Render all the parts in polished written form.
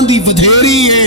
ਮਿੱਤਰਾਂ ਦੀ ਵਧੇਰੀ ਏ,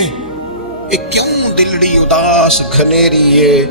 ਇਹ ਕਿਉਂ ਦਿਲੜੀ ਉਦਾਸ ਖਨੇਰੀ ਏ,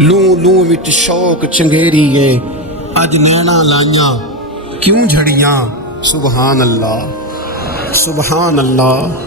ਲੂ ਲੂ ਵਿੱਚ ਸ਼ੌਕ ਚੰਗੇਰੀ ਏ, ਅੱਜ ਨੈਣਾ ਲਾਈਆਂ ਕਿਉਂ ਝੜੀਆਂ, ਸੁਬਹਾਨ ਅੱਲਾਹ ਸੁਬਹਾਨ ਅੱਲਾਹ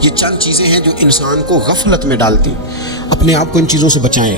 یہ چند چیزیں ہیں جو انسان کو غفلت میں ڈالتی. اپنے آپ کو ان چیزوں سے بچائیں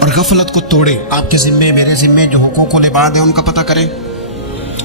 اور غفلت کو توڑیں. آپ کے ذمے میرے ذمے جو حقوق و العباد ہیں ان کا پتہ کریں,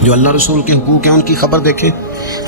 جو اللہ رسول کے حقوق ہیں ان کی خبر دیکھیں.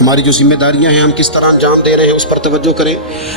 ہماری جو ذمہ داریاں ہیں ہم کس طرح انجام دے رہے ہیں اس پر توجہ کریں.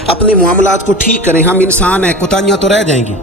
اپنے معاملات کو ٹھیک کریں. ہم انسان ہیں, کوتاہیاں تو رہ جائیں گی,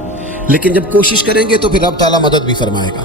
لیکن جب کوشش کریں گے تو پھر رب تعالیٰ مدد بھی فرمائے گا.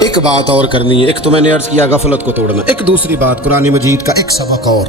ایک بات اور کرنی ہے, ایک تو میں نے عرض کیا غفلت کو توڑنا, ایک دوسری بات قرآن مجید کا ایک سبق اور.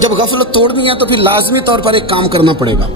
جب غفلت توڑنی ہے تو پھر لازمی طور پر ایک کام کرنا پڑے گا.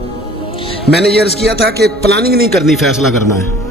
میں نے یہ عرض کیا تھا کہ پلاننگ نہیں کرنی, فیصلہ کرنا ہے.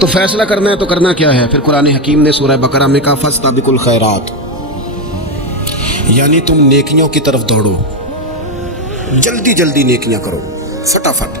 تو فیصلہ کرنا ہے تو کرنا کیا ہے؟ پھر قرآن حکیم نے سورہ بقرہ میں کہا فاستبقوا الخیرات, یعنی تم نیکیوں کی طرف دوڑو, جلدی جلدی نیکیاں کرو, فٹافٹ,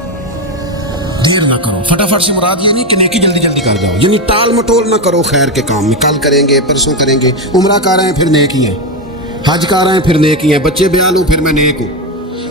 دیر نہ کرو. فٹافٹ سے مراد یہ نہیں کہ نیکی جلدی جلدی کر جاؤ, یعنی ٹال مٹول نہ کرو خیر کے کام میں. کل کریں گے, پرسوں کریں گے, عمرہ کر رہے ہیں پھر نیکی ہیں, حج کر رہے ہیں پھر نیکی ہیں, بچے بیال ہوں پھر میں نیک ہوں.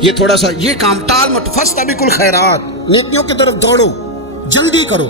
یہ تھوڑا سا یہ کام ٹال مٹ. فاستبقوا الخیرات, نیکیوں کی طرف دوڑو, جلدی کرو,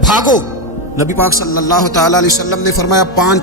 بھاگو. نبی پاک صلی اللہ تعالیٰ علیہ وسلم نے فرمایا 5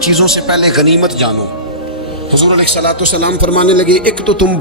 چیزوں سے پہلے غنیمت جانو. حضور علیہ الصلوۃ والسلام فرمانے لگے ایک تو تم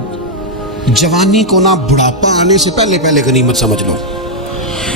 جوانی کو نہ بڑھاپا آنے سے پہلے غنیمت سمجھ لو.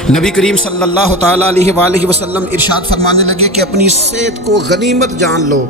نبی کریم صلی اللہ تعالیٰ علیہ وآلہ وسلم ارشاد فرمانے لگے کہ اپنی صحت کو غنیمت جان لو,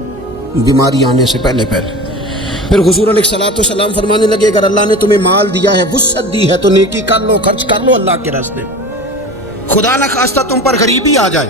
بیماری آنے سے پہلے. پھر حضور علیہ الصلوۃ والسلام فرمانے لگے اگر اللہ نے تمہیں مال دیا ہے, وسعت دی ہے, تو نیکی کر لو, خرچ کر لو اللہ کے راستے. خدا نہ خواستہ تم پر غریبی آ جائے.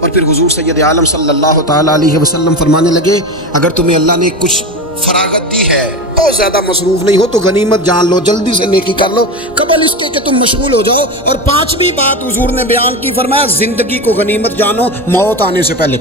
اور پھر حضور سید عالم صلی اللہ تعالیٰ علیہ وسلم فرمانے لگے اگر تمہیں اللہ نے کچھ فراغت دی ہے, بہت زیادہ مصروف نہیں ہو, تو غنیمت جان لو, جلدی سے نیکی کر لو قبل اس کے کہ تم مشغول ہو جاؤ. اور 5ویں بات حضور نے بیان کی, فرمایا زندگی کو غنیمت جانو, موت آنے سے پہلے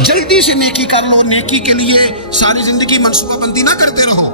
جلدی سے نیکی کر لو. نیکی کے لیے ساری زندگی منصوبہ بندی نہ کرتے رہو.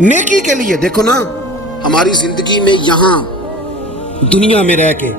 نیکی کے لیے دیکھو نا, ہماری زندگی میں یہاں دنیا میں رہ کے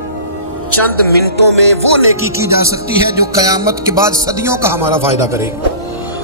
چند منٹوں میں وہ نیکی کی جا سکتی ہے جو قیامت کے بعد صدیوں کا ہمارا فائدہ کرے,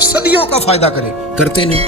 صدیوں کا فائدہ کرے. کرتے نہیں,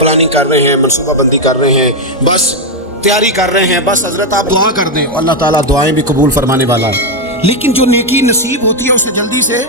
پلاننگ کر رہے ہیں, منصوبہ بندی کر رہے ہیں, بس تیاری کر رہے ہیں, بس حضرت آپ دعا کر دیں, اللہ تعالیٰ دعائیں بھی قبول فرمانے والا ہے. لیکن جو نیکی نصیب ہوتی ہے اسے جلدی سے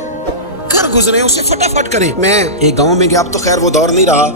کر گزرے, اسے فٹافٹ کریں. میں ایک گاؤں میں گیا, اب تو خیر وہ دور نہیں رہا,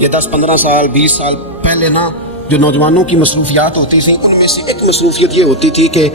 یہ 10-15 سال 20 سال پہلے نا جو نوجوانوں کی مصروفیات ہوتی تھیں ان میں سے ایک مصروفیت یہ ہوتی تھی کہ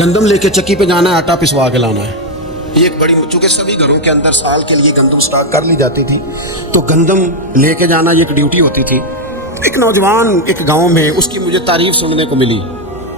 گندم لے کے چکی پہ جانا ہے, آٹا پسوا کے لانا ہے. یہ ایک بڑی, چونکہ سبھی گھروں کے اندر سال کے لیے گندم سٹاک کر لی جاتی تھی, تو گندم لے کے جانا یہ ایک ڈیوٹی ہوتی تھی. ایک نوجوان ایک گاؤں میں, اس کی مجھے تعریف سننے کو ملی.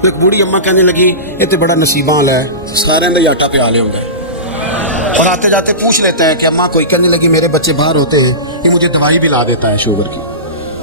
ایک بوڑھی اماں کہنے لگی یہ تو بڑا نصیباں والا ہے, سارے اندر آٹا پہ آلے ہوں گے. اور آتے جاتے پوچھ لیتے ہیں کہ اماں, کوئی کہنے لگی میرے بچے باہر ہوتے ہیں, یہ مجھے دوائی بھی لا دیتا ہے شوگر کی,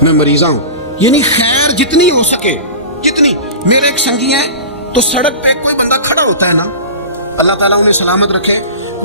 میں مریضہ ہوں. یعنی خیر جتنی ہو سکے جتنی. میرے ایک سنگی ہیں, تو سڑک پہ کوئی بندہ کھڑا ہوتا ہے نا, اللہ تعالیٰ انہیں سلامت رکھے,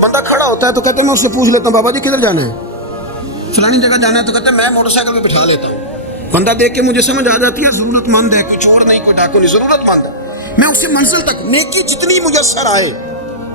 بندہ کھڑا ہوتا ہے تو کہتے ہیں میں اس سے پوچھ لیتا ہوں بابا جی کدھر جانا ہے, فلانی جگہ جانا ہے, تو کہتے ہیں میں موٹر سائیکل پہ بٹھا لیتا ہوں. بندہ دیکھ کے مجھے سمجھ آ جاتی ہے ضرورت مند ہے, کوئی چور نہیں, کوئی ڈاکو نہیں, ضرورت مند ہے. میں اسے منزل تک نیکی جتنی میسر آئے,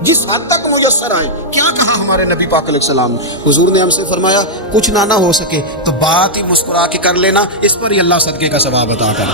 جس حد تک میسر آئے. کیا کہا ہمارے نبی پاک علیہ السلام, حضور نے ہم سے فرمایا کچھ نہ ہو سکے تو بات ہی مسکرا کے کر لینا, اس پر ہی اللہ صدقے کا ثواب عطا کر.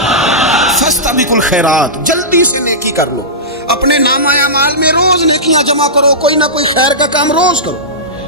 فاستبقوا الخیرات, جلدی سے نیکی کر لو. اپنے نامہ اعمال میں روز نیکیاں جمع کرو, کوئی نہ کوئی خیر کا کام روز کرو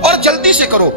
اور جلدی سے کرو.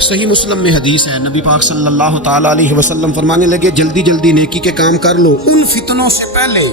صحیح مسلم میں حدیث ہے, نبی پاک صلی اللہ تعالیٰ علیہ وسلم فرمانے لگے جلدی جلدی نیکی کے کام کر لو ان فتنوں سے پہلے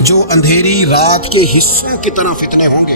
جو اندھیری رات کے حصوں کی طرح فتنے ہوں گے.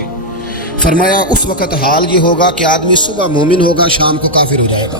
فرمایا اس وقت حال یہ ہوگا کہ آدمی صبح مومن ہوگا, شام کو کافر ہو جائے گا,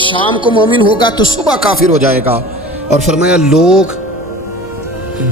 شام کو مومن ہوگا تو صبح کافر ہو جائے گا. اور فرمایا لوگ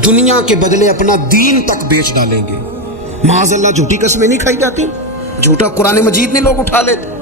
دنیا کے بدلے اپنا دین تک بیچ ڈالیں گے. معاذ اللہ جھوٹی قسمیں نہیں کھائی جاتی, جھوٹا قرآن مجید نہیں لوگ اٹھا لیتے.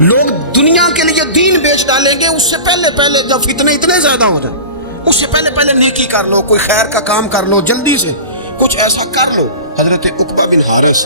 لوگ دنیا کے لیے دین بیچ ڈالیں گے. اس سے پہلے جب فتنے اتنے زیادہ ہو جائیں, اس سے پہلے نیکی کر لو, کوئی خیر کا کام کر لو, جلدی سے کچھ ایسا کر لو. حضرت عقبہ بن حارث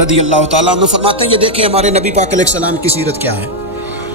رضی اللہ تعالیٰ عنہ فرماتے ہیں یہ دیکھیں ہمارے نبی پاک علیہ السلام کی سیرت کیا ہے,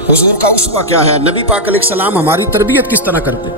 حضور کا اسوہ کیا ہے, نبی پاک علیہ السلام ہماری تربیت کس طرح کرتے.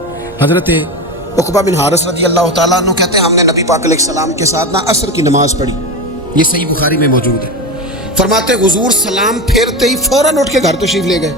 حضرت عقبہ بن حارث رضی اللہ تعالیٰ عنہ کہتے ہیں ہم نے نبی پاک علیہ السلام کے ساتھ عصر کی نماز پڑھی, یہ صحیح بخاری میں موجود ہے. فرماتے حضور سلام پھیرتے ہی فوراً اٹھ کے گھر تشریف لے گئے.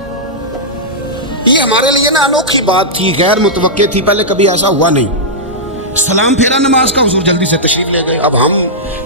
یہ ہمارے لیے نا انوکھی بات تھی, غیر متوقع تھی, پہلے کبھی ایسا ہوا نہیں. سلام پھیرا نماز کا, حضور جلدی سے تشریف لے گئے. اب ہم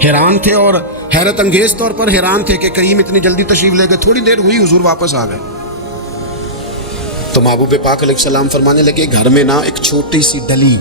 حیران تھے اور حیرت انگیز طور پر حیران تھے کہ کریم اتنی جلدی تشریف لے گئے. تھوڑی دیر ہوئی حضور واپس آ گئے. تو محبوب پاک علیہ السلام فرمانے لگے گھر میں نا ایک چھوٹی سی ڈلی،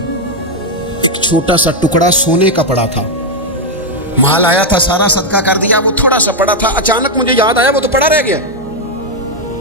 ایک چھوٹا سا ٹکڑا سونے کا پڑا تھا، مال آیا تھا سارا صدقہ کر دیا، وہ تھوڑا سا پڑا تھا، اچانک مجھے یاد آیا وہ تو پڑا رہ گیا۔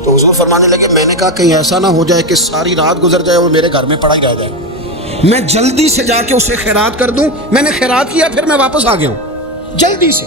تو حضور فرمانے لگے میں نے کہا کہیں ایسا نہ ہو جائے کہ ساری رات گزر جائے اور میرے گھر میں پڑا ہی رہ جائے، میں جلدی سے جا کے اسے خیرات کر دوں۔ میں نے خیرات کیا پھر میں واپس آ گیا ہوں، جلدی سے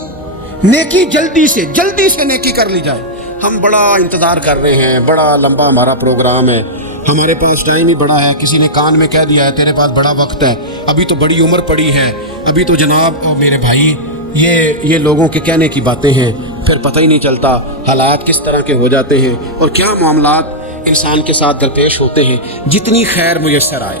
نیکی، جلدی سے نیکی کر لی جائے۔ ہم بڑا انتظار کر رہے ہیں، بڑا لمبا ہمارا پروگرام ہے، ہمارے پاس ٹائم ہی بڑا ہے، کسی نے کان میں کہہ دیا ہے تیرے پاس بڑا وقت ہے، ابھی تو بڑی عمر پڑی ہے، ابھی تو جناب میرے بھائی یہ لوگوں کے کہنے کی باتیں ہیں، پھر پتہ ہی نہیں چلتا حالات کس طرح کے ہو جاتے ہیں اور کیا معاملات انسان کے ساتھ درپیش ہوتے ہیں۔ جتنی خیر میسر آئے،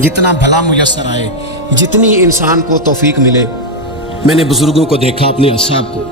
جتنا بھلا میسر آئے، جتنی انسان کو توفیق ملے۔ میں نے بزرگوں کو دیکھا، اپنے اصحاب کو،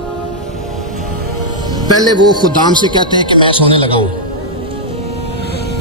پہلے وہ خدام سے کہتے ہیں کہ میں سونے لگا ہوں،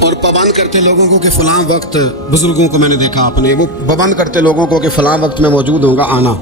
اور پابند کرتے لوگوں کو کہ فلاں وقت، بزرگوں کو میں نے دیکھا اپنے، وہ پابند کرتے لوگوں کو کہ فلاں وقت میں موجود ہوں گا، آنا،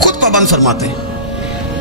خود پابند فرماتے ہیں۔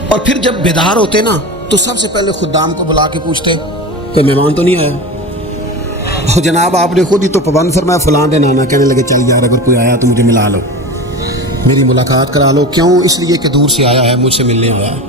اور پھر جب بیدار ہوتے نا تو سب سے پہلے خدام کو بلا کے پوچھتے کہ مہمان تو نہیں آیا؟ جناب آپ نے خود ہی تو پابند فرمایا فلاں دن آنا، کہنے لگے چل یار اگر کوئی آیا تو مجھے ملا لو، میری ملاقات کرا لو۔ کیوں؟ اس لیے کہ دور سے آیا ہے، مجھ سے ملنے آیا ہے،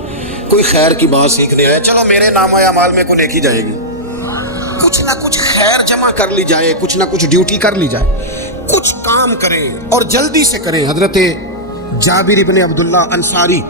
کوئی خیر کی بات سیکھنے آیا، چلو میرے نامہ اعمال میں کو نیکی جائے گی، کچھ نہ کچھ خیر جمع کر لی جائے، کچھ نہ کچھ ڈیوٹی کر لی جائے، کچھ کام کریں اور جلدی سے کریں۔ حضرت جابر ابن عبداللہ انصاری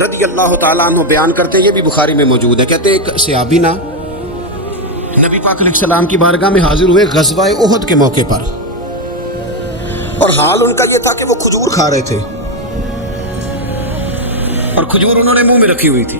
رضی اللہ تعالیٰ عنہ بیان کرتے ہیں، یہ بھی بخاری میں موجود ہے، کہتے ہیں ایک صحابی نا نبی پاک علیہ السلام کی بارگاہ میں حاضر ہوئے غزوہ احد کے موقع پر، اور حال ان کا یہ تھا کہ وہ کھجور کھا رہے تھے، اور کھجور انہوں نے منہ میں رکھی ہوئی تھی۔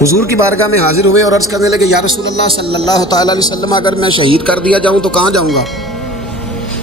حضور کی بارگاہ میں حاضر ہوئے اور عرض کرنے لگے یا رسول اللہ صلی اللہ تعالیٰ علیہ وسلم اگر میں شہید کر دیا جاؤں تو کہاں جاؤں گا؟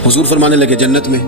حضور فرمانے لگے جنت میں۔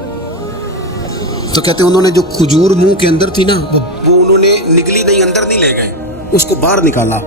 تو کہتے ہیں انہوں نے جو کھجور منہ کے اندر تھی نا وہ انہوں نے نگلی نہیں، اندر نہیں لے گئے، اس کو باہر نکالا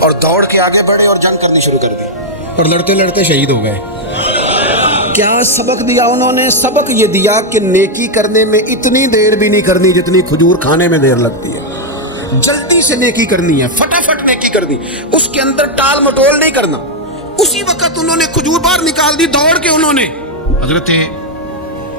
اور دوڑ کے آگے بڑھے اور جنگ کرنی شروع کر دی، اور لڑتے لڑتے شہید ہو گئے۔ کیا سبق دیا انہوں نے؟ سبق یہ دیا کہ نیکی کرنے میں اتنی دیر بھی نہیں کرنی جتنی کھجور کھانے میں دیر لگتی ہے، جلدی سے نیکی کرنی ہے، فٹافٹ نیکی کرنی، اس کے اندر ٹال مٹول نہیں کرنا۔ اسی وقت انہوں نے کھجور باہر نکال دی، دوڑ کے انہوں نے حضرت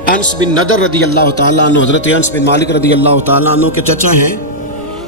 انس بن نضر رضی اللہ تعالیٰ عنہ، حضرت انس بن مالک رضی اللہ تعالیٰ عنہ کے چچا ہیں،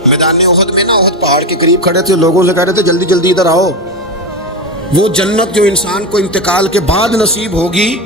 میدان احد میں نا احد پہاڑ کے قریب کھڑے تھے، لوگوں سے کہہ رہے تھے جلدی جلدی ادھر آؤ، وہ جنت جو انسان کو انتقال کے بعد نصیب ہوگی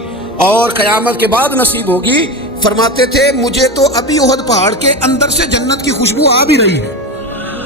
اور قیامت کے بعد نصیب ہوگی، فرماتے تھے مجھے تو ابھی احد پہاڑ کے اندر سے جنت کی خوشبو آ بھی رہی ہے،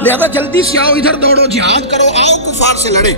لہذا جلدی سے آؤ، ادھر دوڑو، جہاد کرو، آؤ کفار سے لڑے۔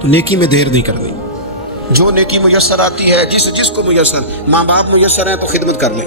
تو نیکی میں دیر نہیں کرنی، جو نیکی میسر آتی ہے، جس کو میسر، ماں باپ میسر ہیں تو خدمت کر لیں،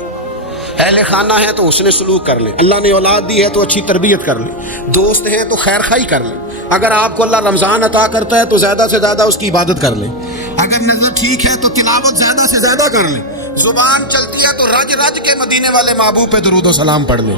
اہل خانہ ہیں تو حسن سلوک کر لیں، اللہ نے اولاد دی ہے تو اچھی تربیت کر لیں، دوست ہیں تو خیر خائی کر لیں، اگر آپ کو اللہ رمضان عطا کرتا ہے تو زیادہ سے زیادہ اس کی عبادت کر لیں، اگر نظر ٹھیک ہے تو تلاوت زیادہ سے زیادہ کر لیں، زبان چلتی ہے تو رج رج کے مدینے والے محبوب پہ درود و سلام پڑھ لیں،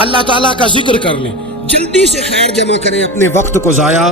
اللہ تعالیٰ کا ذکر کر لیں، جلدی سے خیر جمع کریں، اپنے وقت کو ضائع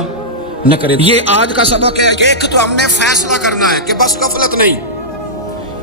نہ کریں۔ یہ آج کا سبق ہے کہ ایک تو ہم نے فیصلہ کرنا ہے کہ بس غفلت نہیں،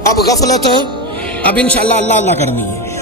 اب غفلت اب انشاءاللہ اللہ اللہ کرنی ہے،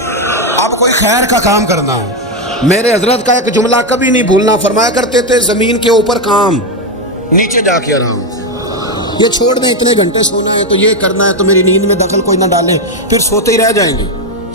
اب کوئی خیر کا کام کرنا ہے۔ میرے حضرت کا ایک جملہ کبھی نہیں بھولنا، فرمایا کرتے تھے زمین کے اوپر کام، نیچے جا کے آرام، یہ چھوڑ دیں اتنے گھنٹے سونا ہے تو یہ کرنا ہے تو میری نیند میں دخل کوئی نہ ڈالے، پھر سوتے ہی رہ جائیں گے،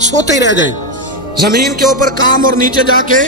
سوتے ہی رہ جائیں گے۔ زمین کے اوپر کام اور نیچے جا کے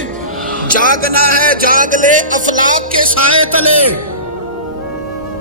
جاگنا ہے، جاگ لے افلاک کے سائے تلے،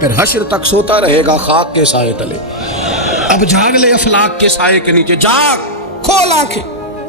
پھر حشر تک سوتا رہے گا خاک کے سائے تلے۔ اب جاگ لے افلاک کے سائے کے نیچے، جاگ، کھول آنکھیں،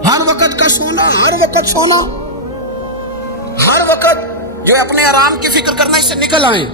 ہر وقت کا سونا، ہر وقت سونا، ہر وقت جو اپنے آرام کی فکر کرنا، اس سے نکل آئیں،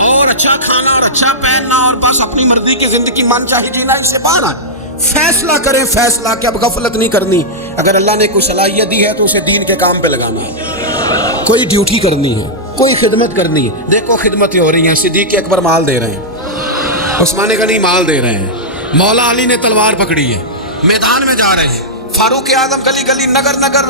اور اچھا کھانا اور اچھا پہننا اور بس اپنی مرضی کی زندگی من چاہی جینا، اس سے باہر آئیں، فیصلہ کریں، فیصلہ کہ اب غفلت نہیں کرنی، اگر اللہ نے کوئی صلاحیت دی ہے تو اسے دین کے کام پہ لگانا ہے، کوئی ڈیوٹی کرنی ہے، کوئی خدمت کرنی ہے۔ دیکھو خدمتیں ہو رہی ہیں، صدیق اکبر مال دے رہے ہیں، عثمان غنی مال دے رہے ہیں، مولا علی نے تلوار پکڑی ہے، میدان میں جا رہے ہیں، فاروق اعظم گلی گلی نگر نگر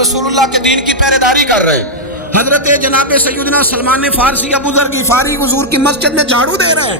رسول اللہ کے دین کی پہرے داری کر رہے ہیں، حضرت جناب سیدنا سلمان فارسی ابو ذر غفاری حضور کی مسجد میں جھاڑو دے رہے ہیں،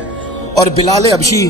اور بلال حبشی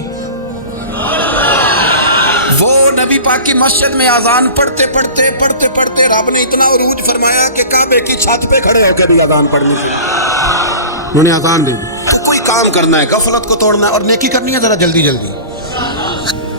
وہ نبی پاک کی مسجد میں اذان پڑھتے پڑھتے پڑھتے پڑھتے رب نے اتنا عروج فرمایا کہ کعبے کی چھت پہ کھڑے ہو کے بھی اذان پڑھنی تھی۔ انہوں نے اذان بھی دی. کوئی کام کرنا ہے, غفلت کو توڑنا ہے اور نیکی کرنی ہے ذرا جلدی جلدی.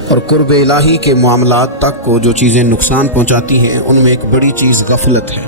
اور قرب الہی کے معاملات تک کو جو چیزیں نقصان پہنچاتی ہیں ان میں ایک بڑی چیز غفلت ہے.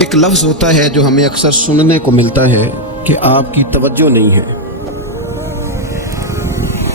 ایک لفظ ہوتا ہے جو ہمیں اکثر سننے کو ملتا ہے کہ آپ کی توجہ نہیں ہے.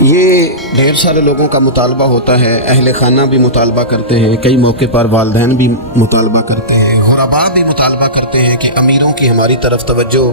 یہ ڈھیر سارے لوگوں کا مطالبہ ہوتا ہے, اہل خانہ بھی مطالبہ کرتے ہیں, کئی موقع پر والدین بھی مطالبہ کرتے ہیں, غرباء بھی مطالبہ کرتے ہیں کہ امیروں کی ہماری طرف توجہ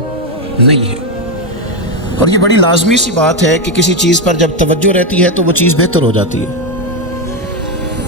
نہیں ہے. اور یہ بڑی لازمی سی بات ہے کہ کسی چیز پر جب توجہ رہتی ہے تو وہ چیز بہتر ہو جاتی ہے,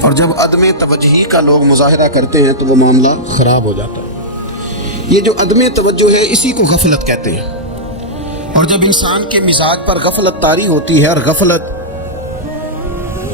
اور جب عدم توجہی کا لوگ مظاہرہ کرتے ہیں تو وہ معاملہ خراب ہو جاتا ہے. یہ جو عدم توجہ ہے اسی کو غفلت کہتے ہیں. اور جب انسان کے مزاج پر غفلت طاری ہوتی ہے اور غفلت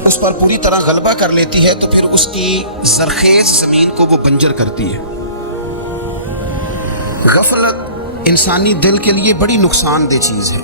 اس پر پوری طرح غلبہ کر لیتی ہے تو پھر اس کی زرخیز زمین کو وہ بنجر کرتی ہے. غفلت انسانی دل کے لیے بڑی نقصان دہ چیز ہے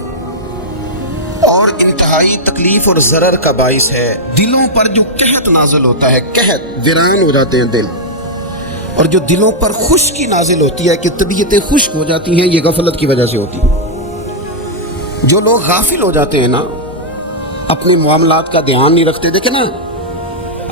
اور انتہائی تکلیف اور ضرر کا باعث ہے. دلوں پر جو قحط نازل ہوتا ہے, قحط ویران ہو جاتے ہیں دل, اور جو دلوں پر خشکی نازل ہوتی ہے کہ طبیعتیں خشک ہو جاتی ہیں, یہ غفلت کی وجہ سے ہوتی ہے. جو لوگ غافل ہو جاتے ہیں نا, اپنے معاملات کا دھیان نہیں رکھتے, دیکھیں نا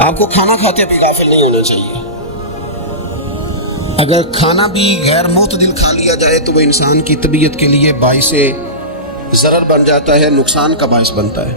آپ کو کھانا کھاتے بھی غافل نہیں ہونا چاہیے. اگر کھانا بھی غیر معتدل کھا لیا جائے تو وہ انسان کی طبیعت کے لیے باعث ضرر بن جاتا ہے, نقصان کا باعث بنتا ہے.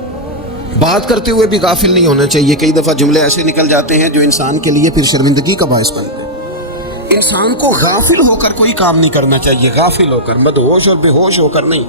بات کرتے ہوئے بھی غافل نہیں ہونا چاہیے, کئی دفعہ جملے ایسے نکل جاتے ہیں جو انسان کے لیے پھر شرمندگی کا باعث بنتے ہیں. انسان کو غافل ہو کر کوئی کام نہیں کرنا چاہیے, غافل ہو کر, مدہوش اور بے ہوش ہو کر نہیں.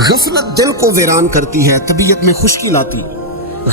غفلت دل کو ویران کرتی ہے, طبیعت میں خشکی لاتی.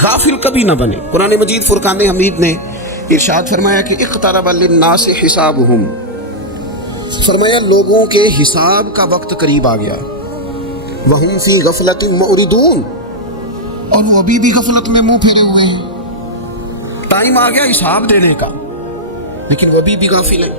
غافل کبھی نہ بنے. قرآن مجید فرقان حمید نے ارشاد فرمایا کہ اقترب للناس حسابہم, فرمایا لوگوں کے حساب کا وقت قریب آ گیا. وہم فی غفلت معرضون, اور وہ ابھی بھی غفلت میں منہ پھیرے ہوئے ہیں. ٹائم آ گیا حساب دینے کا, لیکن وہ ابھی بھی غافل ہیں.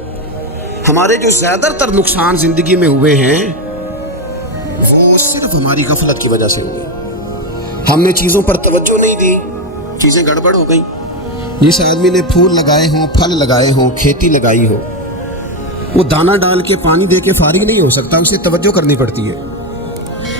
ہمارے جو زیادہ تر نقصان زندگی میں ہوئے ہیں وہ صرف ہماری غفلت کی وجہ سے ہوئے. ہم نے چیزوں پر توجہ نہیں دی, چیزیں گڑبڑ ہو گئی. جس آدمی نے پھول لگائے ہوں, پھل لگائے ہوں, کھیتی لگائی ہو, وہ دانہ ڈال کے پانی دے کے فارغ نہیں ہو سکتا, اسے توجہ کرنی پڑتی ہے.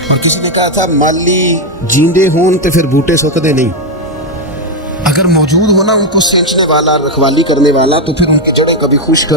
اور کسی نے کہا تھا مالی جیندے ہون تو پھر بوٹے سوکھتے نہیں. اگر موجود ہونا ان کو سینچنے والا, رکھوالی کرنے والا, تو پھر ان کی جڑیں کبھی خشک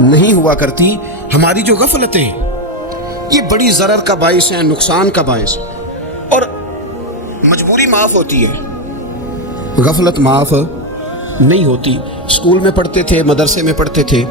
نہیں ہوا کرتی. ہماری جو غفلتیں یہ بڑی ضرر کا باعث ہیں, نقصان کا باعث. اور مجبوری معاف ہوتی ہے, غفلت معاف نہیں ہوتی. اسکول میں پڑھتے تھے, مدرسے میں پڑھتے تھے,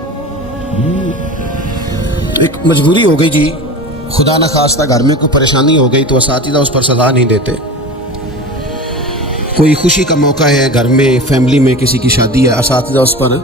تو ایک مجبوری ہو گئی جی, خدا نہ خواستہ گھر میں کوئی پریشانی ہو گئی تو اساتذہ اس پر سزا نہیں دیتے. کوئی خوشی کا موقع ہے گھر میں, فیملی میں کسی کی شادی ہے, اساتذہ اس پر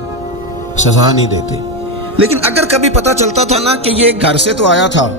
سزا نہیں دیتے. لیکن اگر کبھی پتہ چلتا تھا نا کہ یہ گھر سے تو آیا تھا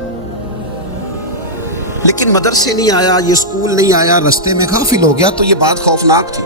لیکن مدرسے نہیں آیا, یہ اسکول نہیں آیا, رستے میں غافل ہو گیا, تو یہ بات خوفناک تھی.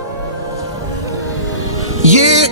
یہ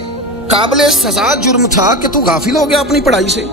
قابل سزا جرم تھا کہ تو غافل ہو گیا اپنی پڑھائی سے.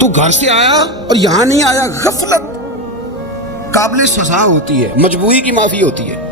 تو گھر سے آیا اور یہاں نہیں آیا, غفلت قابل سزا ہوتی ہے, مجبوری کی معافی ہوتی ہے.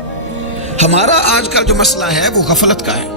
ہمارا آج کل جو مسئلہ ہے وہ غفلت کا ہے.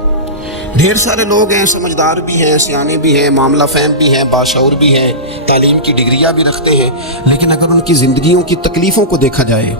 ڈھیر سارے لوگ ہیں, سمجھدار بھی ہیں, سیانے بھی ہیں, معاملہ فہم بھی ہیں, باشعور بھی ہیں, تعلیم کی ڈگریاں بھی رکھتے ہیں, لیکن اگر ان کی زندگیوں کی تکلیفوں کو دیکھا جائے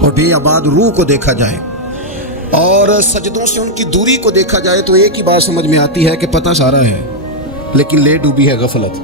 اور بے آباد روح کو دیکھا جائے اور سجدوں سے ان کی دوری کو دیکھا جائے تو ایک ہی بات سمجھ میں آتی ہے کہ پتہ سارا ہے لیکن لے ڈوبی ہے غفلت,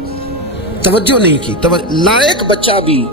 توجہ نہیں کی. لائق بچہ بھی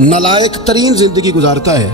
نالائق ترین زندگی گزارتا ہے,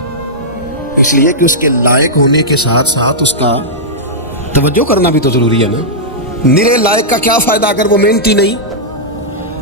اس لیے کہ اس کے لائق ہونے کے ساتھ ساتھ اس کا توجہ کرنا بھی تو ضروری ہے نا. نرے لائق کا کیا فائدہ اگر وہ محنتی نہیں,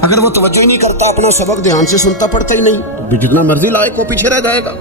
اگر وہ توجہ ہی نہیں کرتا, اپنا سبق دھیان سے سنتا پڑھتا ہی نہیں, تو جتنا مرضی لائق ہو پیچھے رہ جائے گا.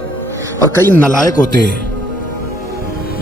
اور کئی نالائق ہوتے ہیں,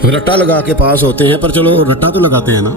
رٹا لگا کے پاس ہوتے ہیں, پر چلو رٹا تو لگاتے ہیں نا,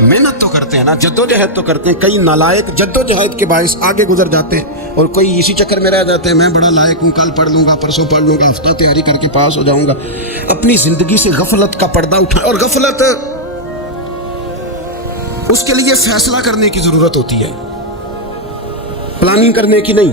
محنت تو کرتے ہیں نا, جدوجہد تو کرتے ہیں. کئی نالائق جدوجہد کے باعث آگے گزر جاتے ہیں اور کوئی اسی چکر میں رہ جاتے ہیں, میں بڑا لائق ہوں, کل پڑھ لوں گا, پرسوں پڑھ لوں گا, ہفتہ تیاری کر کے پاس ہو جاؤں گا. اپنی زندگی سے غفلت کا پردہ اٹھا. اور غفلت اس کے لیے فیصلہ کرنے کی ضرورت ہوتی ہے, پلاننگ کرنے کی نہیں,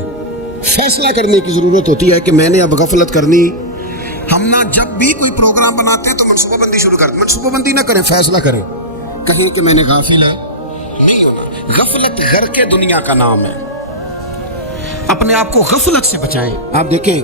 فیصلہ کرنے کی ضرورت ہوتی ہے کہ میں نے اب غفلت کرنی. ہم نہ جب بھی کوئی پروگرام بناتے ہیں تو منصوبہ بندی شروع کرتے, منصوبہ بندی نہ کریں, فیصلہ کریں, کہیں کہ میں نے غافل ہے نہیں ہونا. غفلت غرق دنیا کا نام ہے. اپنے آپ کو غفلت سے بچائیں. آپ دیکھیں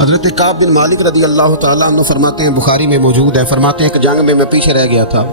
حضرت کعب بن مالک رضی اللہ تعالیٰ عنہ فرماتے ہیں، بخاری میں موجود ہے، فرماتے ہیں کہ جنگ میں پیچھے رہ گیا تھا.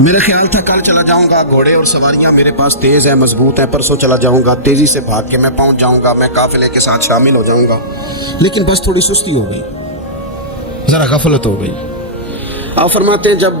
میرا خیال تھا کل چلا جاؤں گا، گھوڑے اور سواریاں میرے پاس تیز ہیں، مضبوط ہیں، پرسوں چلا جاؤں گا، تیزی سے بھاگ کے میں پہنچ جاؤں گا، میں قافلے کے ساتھ شامل ہو جاؤں گا. لیکن بس تھوڑی سستی ہو گئی، ذرا غفلت ہو گئی. آپ فرماتے ہیں جب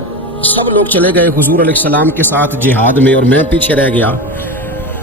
سب لوگ چلے گئے حضور علیہ السلام کے ساتھ جہاد میں اور میں پیچھے رہ گیا،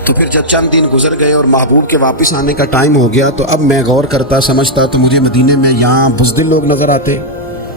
تو پھر جب چند دن گزر گئے اور محبوب کے واپس آنے کا ٹائم ہو گیا، تو اب میں غور کرتا سمجھتا تو مجھے مدینے میں یہاں بزدل لوگ نظر آتے.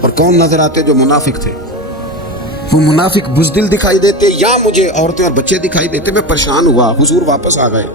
اور کون نظر آتے؟ جو منافق تھے. وہ منافق بزدل دکھائی دیتے یا مجھے عورتیں اور بچے دکھائی دیتے. میں پریشان ہوا. حضور واپس آ گئے.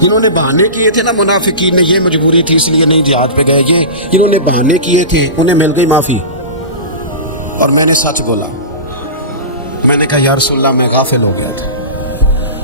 جنہوں نے بہانے کیے تھے نا منافقین نے، یہ مجبوری تھی اس لیے نہیں جہاد پہ گئے، یہ جنہوں نے بہانے کیے تھے انہیں مل گئی معافی. اور میں نے سچ بولا، میں نے کہا یا رسول اللہ میں غافل ہو گیا تھا.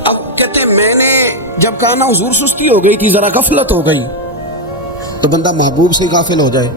اب کہتے میں نے جب کہا نا حضور سستی ہو گئی تھی، ذرا غفلت ہو گئی. تو بندہ محبوب سے غافل ہو جائے،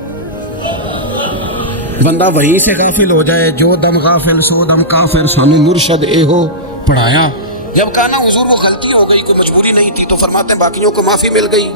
بندہ وہیں سے غافل ہو جائے. جو دم غافل سو دم کافر، سانو مرشد اے ہو پڑھایا. جب کہا نا حضور وہ غلطی ہو گئی، کوئی مجبوری نہیں تھی، تو فرماتے ہیں باقیوں کو معافی مل گئی.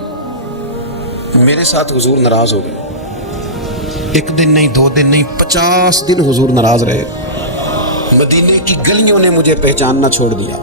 میرے ساتھ حضور ناراض ہو گئے. ایک دن نہیں، 2 دن نہیں، 50 دن حضور ناراض رہے. مدینے کی گلیوں نے مجھے پہچاننا چھوڑ دیا.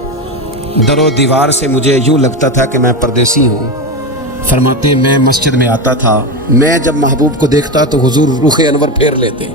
در و دیوار سے مجھے یوں لگتا تھا کہ میں پردیسی ہوں. فرماتے میں مسجد میں آتا تھا، میں جب محبوب کو دیکھتا تو حضور رخ انور پھیر لیتے،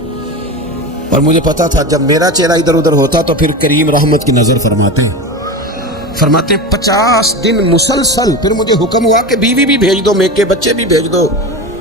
اور مجھے پتا تھا جب میرا چہرہ ادھر ادھر ہوتا تو پھر کریم رحمت کی نظر فرماتے 50 دن مسلسل. پھر مجھے حکم ہوا کہ بیوی بھی بھیج دو، میکے بچے بھی بھیج دو،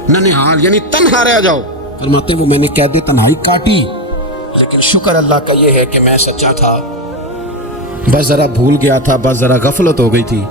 ننہال یعنی تنہا رہ جاؤ. فرماتے وہ میں نے قید تنہائی کاٹی، لیکن شکر اللہ کا یہ ہے کہ میں سچا تھا، بس ذرا بھول گیا تھا، بس ذرا غفلت ہو گئی تھی.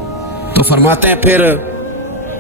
تو فرماتے ہیں پھر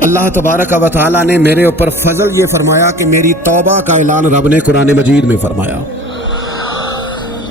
اللہ تبارک و تعالیٰ نے میرے اوپر فضل یہ فرمایا کہ میری توبہ کا اعلان رب نے قرآن مجید میں فرمایا.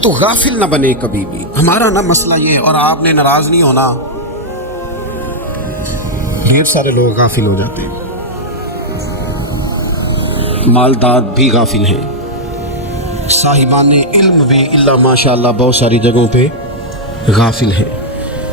تو غافل نہ بنے کبھی بھی. ہمارا نہ مسئلہ یہ، اور آپ نے ناراض نہیں ہونا، ڈھیر سارے لوگ غافل ہو جاتے ہیں، مالدار بھی غافل ہیں، صاحبان علم بھی اللہ ماشاء اللہ بہت ساری جگہوں پہ غافل ہیں.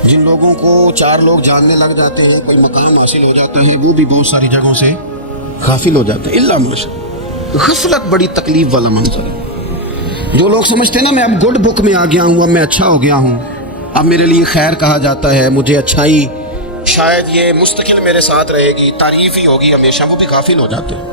جن لوگوں کو 4 لوگ جاننے لگ جاتے ہیں، کوئی مقام حاصل ہو جاتا ہے، وہ بھی بہت ساری جگہوں سے غافل ہو جاتے ہیں. اللہ ماشاء اللہ غفلت بڑی تکلیف والا منظر ہے. جو لوگ سمجھتے ہیں نا میں اب گڈ بک میں آ گیا ہوں، اب میں اچھا ہو گیا ہوں، اب میرے لیے خیر کہا جاتا ہے، مجھے اچھائی شاید یہ مستقل میرے ساتھ رہے گی، تعریف ہی ہوگی ہمیشہ، وہ بھی غافل ہو جاتے ہیں.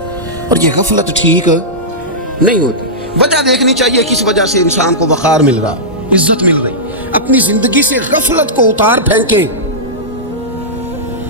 اور یہ غفلت ٹھیک نہیں ہوتی. وجہ دیکھنی چاہیے کس وجہ سے انسان کو وقار مل رہا، عزت مل رہی. اپنی زندگی سے غفلت کو اتار پھینکیں.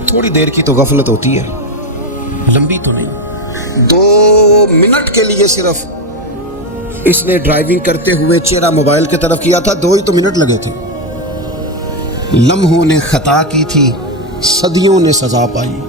تھوڑی دیر کی تو غفلت ہوتی ہے، لمبی تو نہیں. 2 منٹ کے لیے صرف اس نے ڈرائیونگ کرتے ہوئے چہرہ موبائل کی طرف کیا تھا، 2 ہی تو منٹ لگے تھے. لمحوں نے خطا کی تھی، صدیوں نے سزا پائی.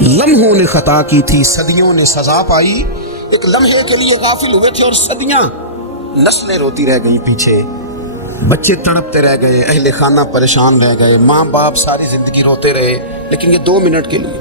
لمحوں نے خطا کی تھی، صدیوں نے سزا پائی. ایک لمحے کے لیے غافل ہوئے تھے اور صدیاں، نسلیں روتی رہ گئی پیچھے، بچے تڑپتے رہ گئے، اہل خانہ پریشان رہ گئے، ماں باپ ساری زندگی روتے رہے. لیکن یہ 2 منٹ کے لیے.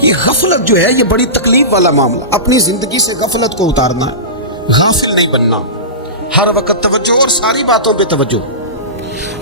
یہ غفلت جو ہے یہ بڑی تکلیف والا معاملہ. اپنی زندگی سے غفلت کو اتارنا ہے، غافل نہیں بننا. ہر وقت توجہ اور ساری باتوں پہ توجہ.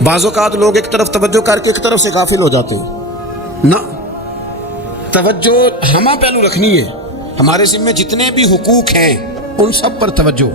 بعض اوقات لوگ ایک طرف توجہ کر کے ایک طرف سے غافل ہو جاتے ہیں. نہ، توجہ ہمہ پہلو رکھنی ہے. ہمارے ذمہ جتنے بھی حقوق ہیں ان سب پر توجہ،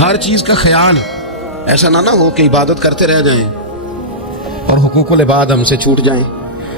ہر چیز کا خیال. ایسا نہ ہو کہ عبادت کرتے رہ جائیں اور حقوق العباد ہم سے چھوٹ جائیں،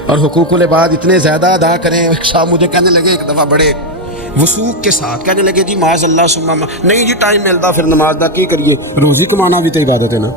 اور حقوق العباد اتنے زیادہ ادا کریں. ایک صاحب مجھے کہنے لگے ایک دفعہ بڑے وثوق کے ساتھ کہنے لگے جی معاذ اللہ سبحان نہیں جی ٹائم ملتا پھر نماز دا کی کریے، روزی کمانا بھی تو عبادت ہے نا.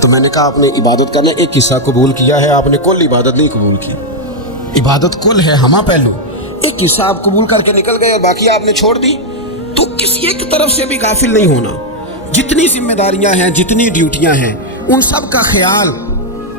تو میں نے کہا آپ نے عبادت کرنا ایک حصہ قبول کیا ہے، آپ نے کل عبادت نہیں قبول کی. عبادت کل ہے، ہمہ پہلو. ایک حصہ آپ قبول کر کے نکل گئے اور باقی آپ نے چھوڑ دی. تو کسی ایک طرف سے بھی غافل نہیں ہونا. جتنی ذمہ داریاں ہیں، جتنی ڈیوٹیاں ہیں، ان سب کا خیال.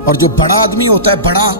اور جو بڑا آدمی ہوتا ہے، بڑا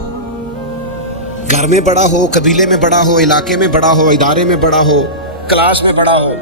گھر میں بڑا ہو، قبیلے میں بڑا ہو، علاقے میں بڑا ہو، ادارے میں بڑا ہو، کلاس میں بڑا ہو،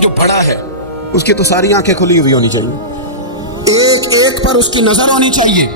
جو بڑا ہے اس کی تو ساری آنکھیں کھلی ہوئی ہونی چاہیے. ایک ایک پر اس کی نظر ہونی چاہیے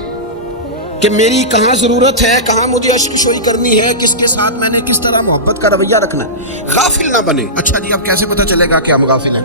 کہ میری کہاں ضرورت ہے، کہاں مجھے اشک شوئی کرنی ہے، کس کے ساتھ میں نے کس طرح محبت کا رویہ رکھنا ہے. غافل نہ بنے. اچھا جی اب کیسے پتہ چلے گا کہ ہم غافل ہیں؟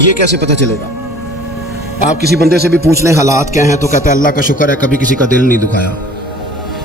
یہ کیسے پتہ چلے گا؟ آپ کسی بندے سے بھی پوچھ لیں حالات کیا ہیں تو کہتا ہے اللہ کا شکر ہے کبھی کسی کا دل نہیں دکھایا،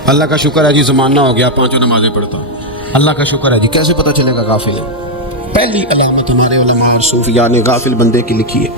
اللہ کا شکر ہے جی زمانہ ہو گیا 5 نمازیں پڑھتا ہوں، اللہ کا شکر ہے جی۔ کیسے پتہ چلے گا غافل ہے؟ پہلی علامت ہمارے علماء اور صوفیاء نے غافل بندے کی لکھی ہے۔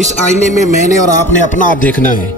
اس آئینے میں نے اور آپ نے اپنا آپ دیکھنا ہے۔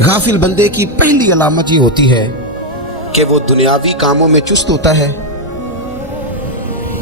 غافل بندے کی پہلی علامت یہ ہوتی ہے کہ وہ دنیاوی کاموں میں چست ہوتا ہے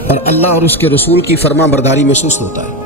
اور اللہ اور اس کے رسول کی فرما برداری میں سست ہوتا ہے۔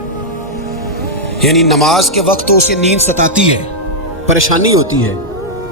یعنی نماز کے وقت تو اسے نیند ستاتی ہے، پریشانی ہوتی ہے،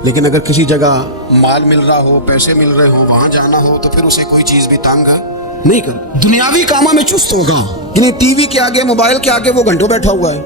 لیکن اگر کسی جگہ مال مل رہا ہو، پیسے مل رہے ہو، وہاں جانا ہو تو پھر اسے کوئی چیز بھی تنگ نہیں کر۔ دنیاوی کاموں میں چست ہوگا، یعنی ٹی وی کے آگے، موبائل کے آگے وہ گھنٹوں بیٹھا ہوا ہے،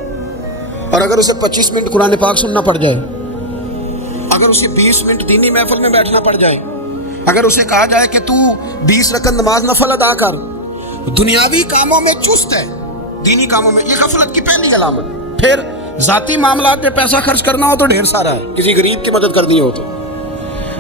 اور اگر اسے 25 منٹ قرآن پاک سننا پڑ جائے، اگر اسے 20 منٹ دینی محفل میں بیٹھنا پڑ جائے، اگر اسے کہا جائے کہ تو 20 رکعت نماز نفل ادا کر، دنیاوی کاموں میں چست ہے، دینی کاموں میں، یہ غفلت کی پہلی علامت۔ پھر ذاتی معاملات میں پیسہ خرچ کرنا ہو تو ڈھیر سارا ہے، کسی غریب کی مدد کرنی ہو تو۔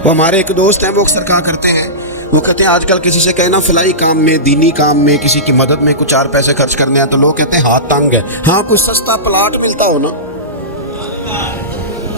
وہ ہمارے ایک دوست ہیں، وہ اکثر کہا کرتے ہیں، وہ کہتے ہیں آج کل کسی سے کہنا فلائی کام میں، دینی کام میں کسی کی مدد میں کچھ 4 پیسے خرچ کرنے ہیں تو لوگ کہتے ہیں ہاتھ تنگ ہے۔ ہاں کوئی سستا پلاٹ ملتا ہو نا،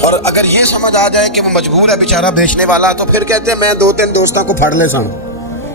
اور اگر یہ سمجھ آ جائے کہ وہ مجبور ہے بیچارہ بیچنے والا، تو پھر کہتے ہیں میں 2-3 دوستوں کو پھڑ لے سن۔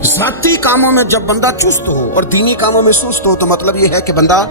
ذاتی کاموں میں جب بندہ چست ہو اور دینی کاموں میں سست ہو تو مطلب یہ ہے کہ بندہ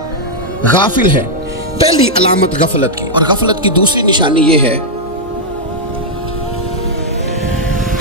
غافل ہے۔ پہلی علامت غفلت کی۔ اور غفلت کی دوسری نشانی یہ ہے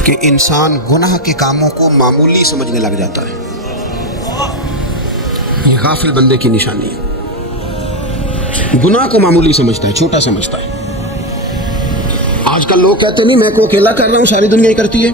کہ انسان گناہ کے کاموں کو معمولی سمجھنے لگ جاتا ہے، یہ غافل بندے کی نشانی ہے۔ گناہ کو معمولی سمجھتا ہے، چھوٹا سمجھتا ہے۔ آج کل لوگ کہتے نہیں میں کو اکیلا کر رہا ہوں، ساری دنیا ہی کرتی ہے۔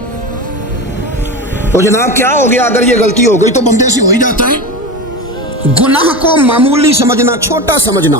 اور جناب کیا ہو گیا، اگر یہ غلطی ہو گئی تو بندے سے ہو ہی جاتا ہے۔ گناہ کو معمولی سمجھنا، چھوٹا سمجھنا،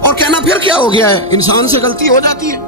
اور کہنا پھر کیا ہو گیا ہے، انسان سے غلطی ہو جاتی ہے۔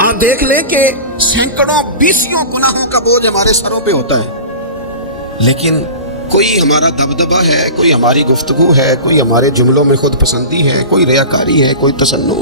آپ دیکھ لیں کہ سینکڑوں بیسیوں گناہوں کا بوجھ ہمارے سروں پہ ہوتا ہے، لیکن کوئی ہمارا دبدبہ ہے، کوئی ہماری گفتگو ہے، کوئی ہمارے جملوں میں خود پسندی ہے، کوئی ریاکاری ہے، کوئی تصنع۔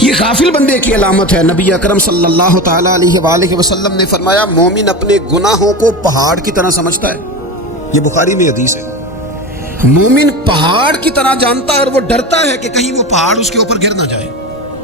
یہ غافل بندے کی علامت ہے۔ نبی اکرم صلی اللہ تعالی علیہ وآلہ وسلم نے فرمایا مومن اپنے گناہوں کو پہاڑ کی طرح سمجھتا ہے، یہ بخاری میں حدیث ہے۔ مومن پہاڑ کی طرح جانتا ہے اور وہ ڈرتا ہے کہ کہیں وہ پہاڑ اس کے اوپر گر نہ جائے،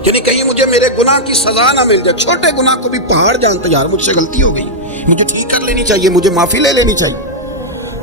یعنی کہیں مجھے میرے گناہ کی سزا نہ مل جائے۔ چھوٹے گناہ کو بھی پہاڑ جانتا ہے، یار مجھ سے غلطی ہو گئی، مجھے ٹھیک کر لینی چاہیے، مجھے معافی لے لینی چاہیے،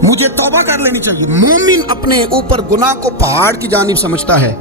مجھے توبہ کر لینی چاہیے۔ مومن اپنے اوپر گناہ کو پہاڑ کی جانب سمجھتا ہے۔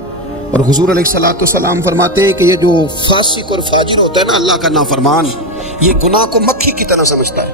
اور حضور علیہ الصلوۃ والسلام فرماتے ہیں کہ یہ جو فاسق اور فاجر ہوتا ہے نا، اللہ کا نافرمان، یہ گناہ کو مکھی کی طرح سمجھتا ہے،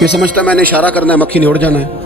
یہ سمجھتا ہے میں نے اشارہ کرنا ہے مکھی نے اڑ جانا ہے۔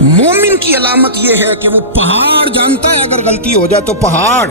مومن کی علامت یہ ہے کہ وہ پہاڑ جانتا ہے، اگر غلطی ہو جائے تو پہاڑ۔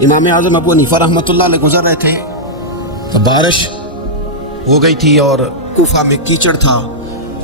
امام اعظم ابو حنیفہ رحمۃ اللہ علیہ گزر رہے تھے تو بارش ہو گئی تھی اور کوفہ میں کیچڑ تھا،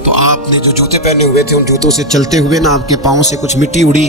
تو آپ نے جو جوتے پہنے ہوئے تھے ان جوتوں سے چلتے ہوئے نا آپ کے پاؤں سے کچھ مٹی اڑی،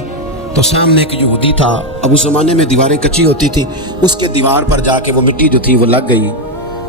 تو سامنے ایک یہودی تھا، اب اس زمانے میں دیواریں کچی ہوتی تھی، اس کے دیوار پر جا کے وہ مٹی جو تھی وہ لگ گئی۔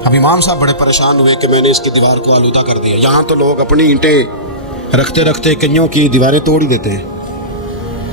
اب امام صاحب بڑے پریشان ہوئے کہ میں نے اس کی دیوار کو آلودہ کر دیا۔ یہاں تو لوگ اپنی اینٹیں رکھتے رکھتے کئیوں کی دیواریں توڑ ہی دیتے ہیں،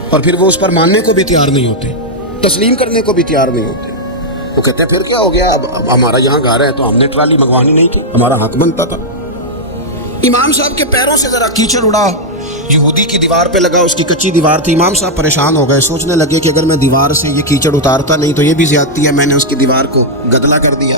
اور پھر وہ اس پر ماننے کو بھی تیار نہیں ہوتے، تسلیم کرنے کو بھی تیار نہیں ہوتے۔ وہ کہتے ہیں پھر کیا ہو گیا، اب ہمارا یہاں گھر ہے تو ہم نے ٹرالی منگوانی نہیں تھی، ہمارا حق بنتا تھا۔ امام صاحب کے پیروں سے ذرا کیچڑ اڑا، یہودی کی دیوار پہ لگا، اس کی کچی دیوار تھی۔ امام صاحب پریشان ہو گئے، سوچنے لگے کہ اگر میں دیوار سے یہ کیچڑ اتارتا نہیں تو یہ بھی زیادتی ہے، میں نے اس کی دیوار کو گدلا کر دیا،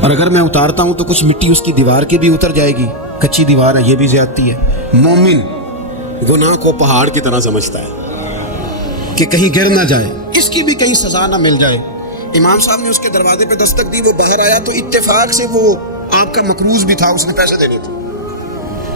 اور اگر میں اتارتا ہوں تو کچھ مٹی اس کی دیوار کی بھی اتر جائے گی، کچی دیوار ہے، یہ بھی زیادتی ہے۔ مومن گناہ کو پہاڑ کی طرح سمجھتا ہے کہ کہیں گر نہ جائے، اس کی بھی کہیں سزا نہ مل جائے۔ امام صاحب نے اس کے دروازے پہ دستک دی، وہ باہر آیا تو اتفاق سے وہ آپ کا مقروض بھی تھا، اس نے پیسے دینے تھے۔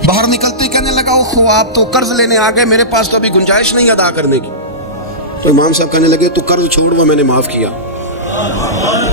باہر نکلتے کہنے لگا اوہ آپ تو قرض لینے آ گئے، میرے پاس تو ابھی گنجائش نہیں ادا کرنے کی۔ تو امام صاحب کہنے لگے تو قرض چھوڑ، وہ میں نے معاف کیا،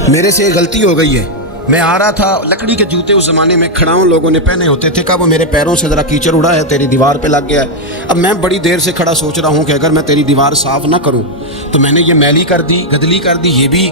میرے سے غلطی ہو گئی ہے، میں آ رہا تھا، لکڑی کے جوتے اس زمانے میں کھڑاؤں لوگوں نے پہنے ہوتے تھے، کہا وہ میرے پیروں سے ذرا کیچڑ اڑا ہے، تیری دیوار پہ لگ گیا ہے۔ اب میں بڑی دیر سے کھڑا سوچ رہا ہوں کہ اگر میں تیری دیوار صاف نہ کروں تو میں نے یہ میلی کر دی، گدلی کر دی، یہ بھی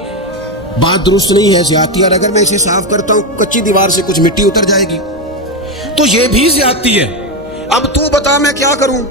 بات درست نہیں ہے، زیادتی، اور اگر میں اسے صاف کرتا ہوں کچی دیوار سے کچھ مٹی اتر جائے گی تو یہ بھی زیادتی ہے، اب تو بتا میں کیا کروں۔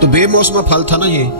تو بے موسمہ پھل تھا نا یہ،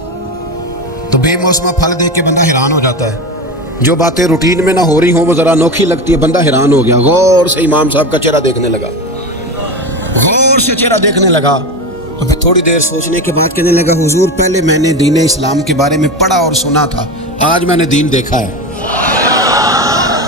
تو بے موسمہ پھل دیکھ کے بندہ حیران ہو جاتا ہے، جو باتیں روٹین میں نہ ہو رہی ہوں وہ ذرا انوکھی لگتی ہے، بندہ حیران ہو گیا، غور سے امام صاحب کا چہرہ دیکھنے لگا، غور سے چہرہ دیکھنے لگا، تھوڑی دیر سوچنے کے بعد کہنے لگا حضور پہلے میں نے دین اسلام کے بارے میں پڑھا اور سنا تھا، آج میں نے دین دیکھا ہے۔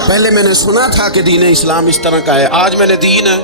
پہلے میں نے سنا تھا کہ دین اسلام اس طرح کا ہے، آج میں نے دین ہے۔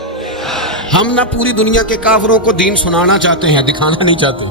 ہم نہ پوری دنیا کے کافروں کو دین سنانا چاہتے ہیں، دکھانا نہیں چاہتے۔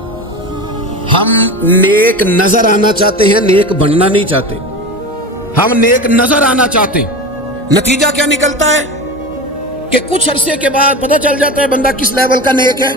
ہم نیک نظر آنا چاہتے ہیں، نیک بننا نہیں چاہتے۔ ہم نیک نظر آنا چاہتے ہیں، نتیجہ کیا نکلتا ہے کہ کچھ عرصے کے بعد پتہ چل جاتا ہے بندہ کس لیول کا نیک ہے،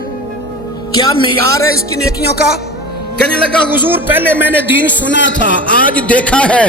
کیا معیار ہے اس کی نیکیوں کا۔ کہنے لگا حضور پہلے میں نے دین سنا تھا، آج دیکھا ہے۔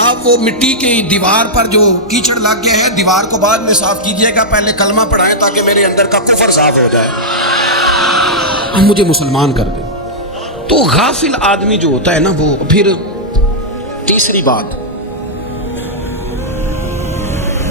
آپ وہ مٹی کی دیوار پر جو کیچڑ لگ گیا ہے، دیوار کو بعد میں صاف کیجئے گا، پہلے کلمہ پڑھائیں تاکہ میرے اندر کا کفر صاف ہو جائے، اب مجھے مسلمان کر دیں۔ تو غافل آدمی جو ہوتا ہے نا، وہ پھر تیسری بات،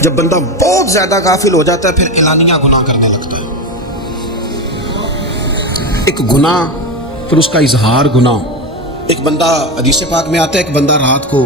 جب بندہ بہت زیادہ غافل ہو جاتا ہے پھر اعلانیہ گناہ کرنے لگتا ہے۔ ایک گناہ پھر اس کا اظہار گناہ۔ ایک بندہ حدیث پاک میں آتا ہے، ایک بندہ رات کو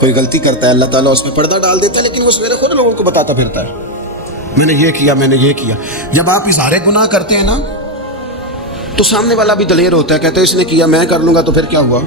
کوئی غلطی کرتا ہے، اللہ تعالیٰ اس میں پردہ ڈال دیتا ہے، لیکن وہ سویرے خود لوگوں کو بتاتا پھرتا ہے میں نے یہ کیا، میں نے یہ کیا۔ جب آپ اظہار گناہ کرتے ہیں نا تو سامنے والا بھی دلیر ہوتا ہے، کہتا ہے اس نے کیا میں کر لوں گا، تو پھر کیا ہوا؟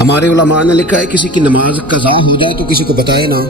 ہمارے علماء نے لکھا ہے کسی کی نماز قضا ہو جائے تو کسی کو بتائے نہ،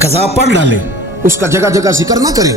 قضا پڑھ ڈالے، اس کا جگہ جگہ ذکر نہ کرے۔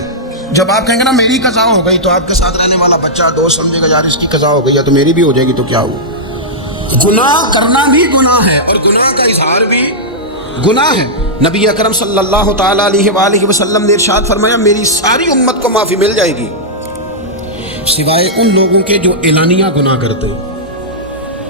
جب آپ کہیں گے نا میری قضا ہو گئی تو آپ کے ساتھ رہنے والا بچہ دوست سمجھے گا یار اس کی قضا ہو گئی ہے تو میری بھی ہو جائے گی، تو کیا ہوا؟ گناہ کرنا بھی گناہ ہے اور گناہ کا اظہار بھی گناہ ہے۔ نبی اکرم صلی اللہ تعالیٰ علیہ وآلہ وسلم نے ارشاد فرمایا میری ساری امت کو معافی مل جائے گی سوائے ان لوگوں کے جو اعلانیہ گناہ کرتے ہیں۔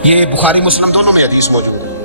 یہ بخاری مسلم دونوں میں حدیث موجود ہے۔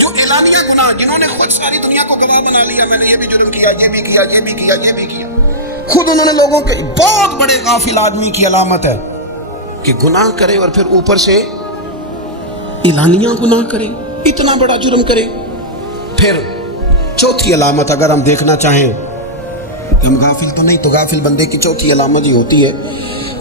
جو اعلانیہ گناہ، جنہوں نے خود ساری دنیا کو گواہ بنا لیا، میں نے یہ بھی جرم کیا، یہ بھی کیا، یہ بھی کیا، یہ بھی کیا، خود انہوں نے لوگوں کے، بہت بڑے غافل آدمی کی علامت ہے کہ گناہ کرے اور پھر اوپر سے اعلانیہ گناہ کرے، اتنا بڑا جرم کرے۔ پھر چوتھی علامت اگر ہم دیکھنا چاہیں، ہم غافل تو نہیں، تو غافل بندے کی چوتھی علامت یہ ہوتی ہے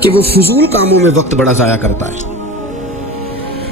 کہ وہ فضول کاموں میں وقت بڑا ضائع کرتا ہے۔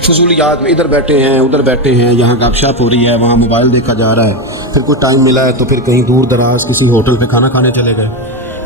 فضولیات میں ادھر بیٹھے ہیں ادھر بیٹھے ہیں، یہاں گپ شپ ہو رہی ہے، وہاں موبائل دیکھا جا رہا ہے، پھر کوئی ٹائم ملا ہے تو پھر کہیں دور دراز کسی ہوٹل پہ کھانا کھانے چلے گئے،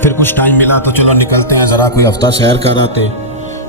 پھر کچھ ٹائم ملا تو چلو نکلتے ہیں ذرا کوئی ہفتہ سیر کر آتے ہیں،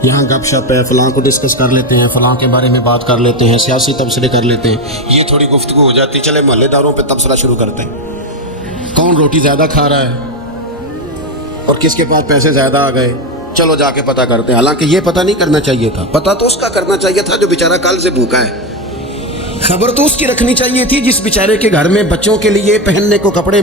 یہاں گپ شپ ہے، فلاں کو ڈسکس کر لیتے ہیں، فلاں کے بارے میں بات کر لیتے ہیں، سیاسی تبصرے کر لیتے ہیں، یہ تھوڑی گفتگو ہو جاتی، چلے محلے داروں پہ تبصرہ شروع کرتے ہیں، کون روٹی زیادہ کھا رہا ہے اور کس کے پاس پیسے زیادہ آ گئے، چلو جا کے پتہ کرتے ہیں۔ حالانکہ یہ پتہ نہیں کرنا چاہیے تھا، پتہ تو اس کا کرنا چاہیے تھا جو بیچارہ کل سے بھوکا ہے، خبر تو اس کی رکھنی چاہیے تھی جس بیچارے کے گھر میں بچوں کے لیے پہننے کو کپڑے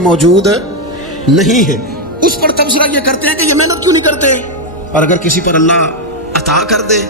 موجود نہیں ہے، اس پر تبصرہ یہ کرتے ہیں کہ یہ محنت کیوں نہیں کرتے، اور اگر کسی پر اللہ عطا کر دے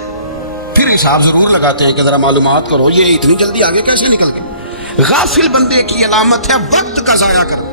پھر حساب ضرور لگاتے ہیں کہ ذرا معلومات کرو یہ اتنی جلدی آگے کیسے نکل گئے۔ غافل بندے کی علامت ہے وقت کا ضائع کرنا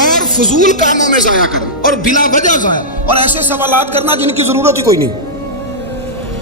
اور فضول کاموں میں ضائع کرنا اور بلا وجہ ضائع، اور ایسے سوالات کرنا جن کی ضرورت ہی کوئی نہیں،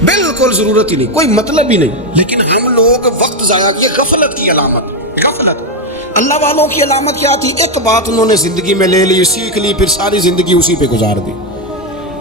بالکل ضرورت ہی نہیں، کوئی مطلب ہی نہیں، لیکن ہم لوگ وقت ضائع کیے۔ غفلت کی علامت، غفلت۔ اللہ والوں کی علامت کیا تھی؟ ایک بات انہوں نے زندگی میں لے لی، سیکھ لی، پھر ساری زندگی اسی پہ گزار دی۔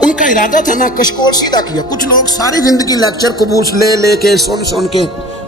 ان کا ارادہ تھا نا کشکول سیدھا کیا۔ کچھ لوگ ساری زندگی لیکچر قبول لے کے سن کے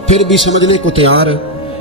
پھر بھی سمجھنے کو تیار ہے،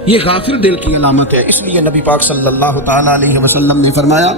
یہ غافل دل کی علامت ہے۔ اس لیے نبی پاک صلی اللہ تعالیٰ علیہ وسلم نے فرمایا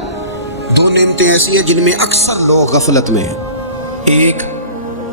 دو نعمتیں ایسی ہیں جن میں اکثر لوگ غفلت میں ہیں، ایک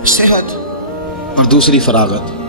صحت اور دوسری فراغت۔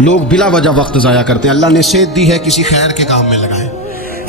لوگ بلا وجہ وقت ضائع کرتے ہیں۔ اللہ نے صحت دی ہے کسی خیر کے کام میں لگائیں۔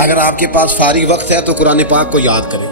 اگر آپ کے پاس فارغ وقت ہے تو قرآن پاک کو یاد کریں،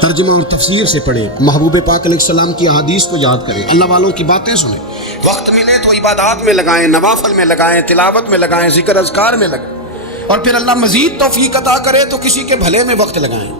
ترجمہ اور تفسیر سے پڑھیں، محبوب پاک علیہ السلام کی احادیث کو یاد کریں، اللہ والوں کی باتیں سنیں۔ وقت ملے تو عبادات میں لگائیں، نوافل میں لگائیں، تلاوت میں لگائیں، ذکر اذکار میں لگائیں، اور پھر اللہ مزید توفیق عطا کرے تو کسی کے بھلے میں وقت لگائیں،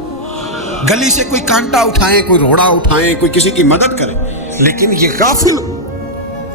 گلی سے کوئی کانٹا اٹھائیں، کوئی روڑا اٹھائیں، کوئی کسی کی مدد کریں۔ لیکن یہ غافل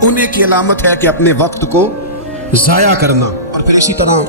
انہیں کی علامت ہے کہ اپنے وقت کو ضائع کرنا۔ اور پھر اسی طرح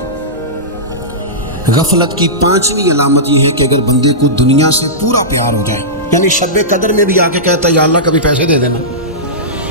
غفلت کی پانچویں علامت یہ ہے کہ اگر بندے کو دنیا سے پورا پیار ہو جائے، یعنی شب قدر میں بھی آ کے کہتا ہے یا اللہ کبھی پیسے دے دینا،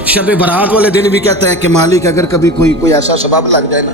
شب برات والے دن بھی کہتا ہے کہ مالک اگر کبھی کوئی ایسا سبب لگ جائے نا،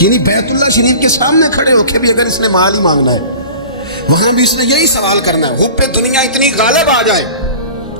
یعنی بیت اللہ شریف کے سامنے کھڑے ہو کے بھی اگر اس نے مال ہی مانگنا ہے وہاں بھی اس نے یہی سوال کرنا ہے، حب پہ دنیا اتنی غالب آ جائے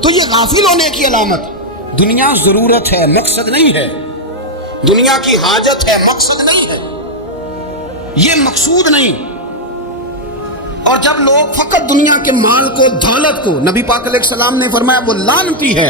تو یہ غافل ہونے کی علامت۔ دنیا ضرورت ہے، مقصد نہیں ہے، دنیا کی حاجت ہے، مقصد نہیں ہے، یہ مقصود نہیں۔ اور جب لوگ فقط دنیا کے مال کو، دولت کو، نبی پاک علیہ السلام نے فرمایا وہ لعنتی ہے،